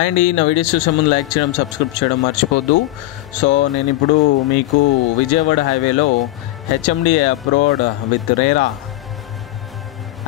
And ఈ నా videos చూసే ముందు లైక్ చేయడం, సబ్స్క్రైబ్ చేయడం మర్చిపోద్దు. సో నేను ఇప్పుడు మీకు విజయవాడ హైవేలో హెచ్ఎండిఏ అప్రూవ్డ్ విత్ రేరా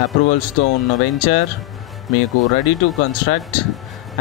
అప్రూవల్స్తో ఉన్న వెంచర్ మీకు రెడీ టు కన్స్ట్రక్ట్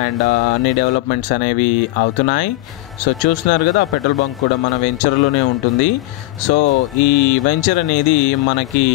అండ్ అన్ని డెవలప్మెంట్స్ అనేవి అవుతున్నాయి. సో చూస్తున్నారు కదా, ఆ పెట్రోల్ బంక్ కూడా మన వెంచర్లోనే ఉంటుంది. సో ఈ వెంచర్ అనేది మనకి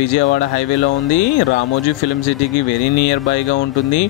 విజయవాడ హైవేలో ఉంది. రామోజీ ఫిలిం సిటీకి వెరీ నియర్ బైగా ఉంటుంది.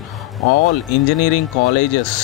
All engineering colleges,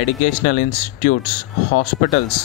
educational institutes, hospitals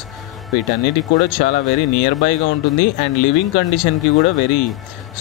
వీటన్నిటికి కూడా చాలా వెరీ నియర్ బైగా ఉంటుంది. అండ్ లివింగ్ కండిషన్కి కూడా వెరీ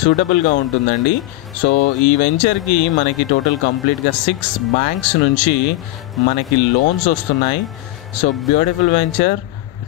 సూటబుల్గా ఉంటుందండి. సో ఈ వెంచర్కి మనకి టోటల్ కంప్లీట్గా 6 బ్యాంక్స్ నుంచి మనకి లోన్స్ వస్తున్నాయి. So beautiful venture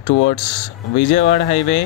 towards Vijayawada highway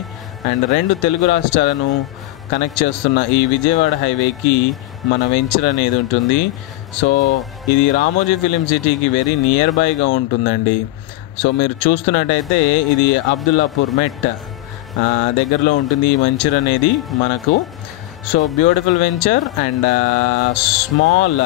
and 2 Telugu రాష్ట్రాలను కనెక్ట్ చేస్తున్న ఈ విజయవాడ హైవేకి మన వెంచర్ అనేది ఉంటుంది. సో ఇది రామోజీ ఫిలిం సిటీకి వెరీ నియర్ బైగా ఉంటుందండి. సో మీరు చూస్తున్నట్టయితే ఇది అబ్దుల్లాపూర్ మెట్ దగ్గరలో ఉంటుంది ఈ వెంచర్ అనేది మనకు. So beautiful venture and small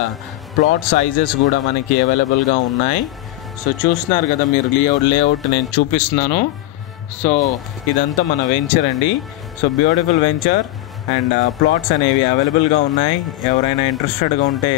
plot sizes కూడా మనకి అవైలబుల్గా ఉన్నాయి. సో చూస్తున్నారు కదా మీరు, లేఅవుట్ నేను చూపిస్తున్నాను. సో ఇదంతా మన వెంచర్ అండి. So beautiful venture and plots అనేవి అవైలబుల్గా ఉన్నాయి. ఎవరైనా ఇంట్రెస్టెడ్గా ఉంటే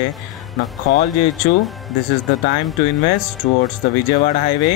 నాకు కాల్ చేయొచ్చు. This is the time to invest towards the Vijayawada highway.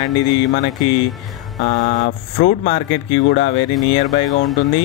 And ఇది మనకి ఫ్రూట్ మార్కెట్కి కూడా వెరీ నియర్ బైగా ఉంటుంది.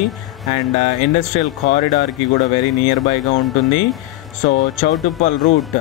అండ్ ఇండస్ట్రియల్ కారిడార్కి కూడా వెరీ నియర్ బైగా ఉంటుంది. So Choutuppal route,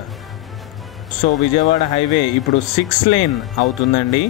so Vijayawada highway ఇప్పుడు 6 లేన్ అవుతుందండి.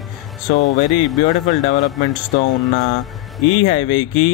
సో వెరీ బ్యూటిఫుల్ డెవలప్మెంట్స్తో ఉన్న ఈ హైవేకి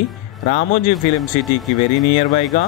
రామోజీ ఫిలిం సిటీకి వెరీ నియర్ బైగా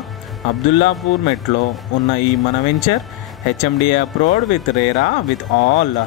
అబ్దుల్లాపూర్ మెట్లో ఉన్న ఈ మన venture HMDA approved with RERA with all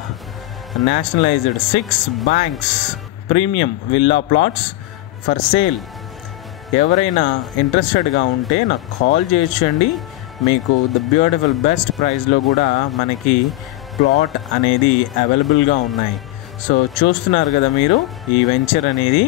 nationalised 6 banks premium villa plots for sale. ఎవరైనా ఇంట్రెస్టెడ్గా ఉంటే నాకు కాల్ చేయొచ్చండి. మీకు ద బ్యూటిఫుల్ బెస్ట్ ప్రైస్లో కూడా మనకి ప్లాట్ అనేది అవైలబుల్గా ఉన్నాయి. సో చూస్తున్నారు కదా మీరు ఈ వెంచర్ అనేది.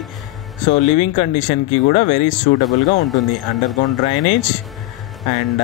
సో లివింగ్ కండిషన్కి కూడా వెరీ సూటబుల్గా ఉంటుంది. Under ground drainage and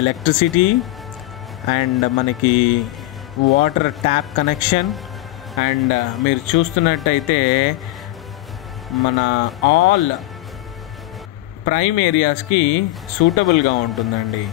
electricity and మనకి వాటర్ ట్యాప్ కనెక్షన్. అండ్ మీరు చూస్తున్నట్టయితే మన ఆల్ ప్రైమ్ ఏరియాస్కి సూటబుల్గా ఉంటుందండి.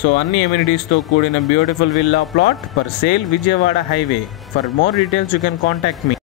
సో అన్ని ఎమ్యూనిటీస్తో కూడిన beautiful villa plot for sale Vijayawada highway. For more details you can contact me.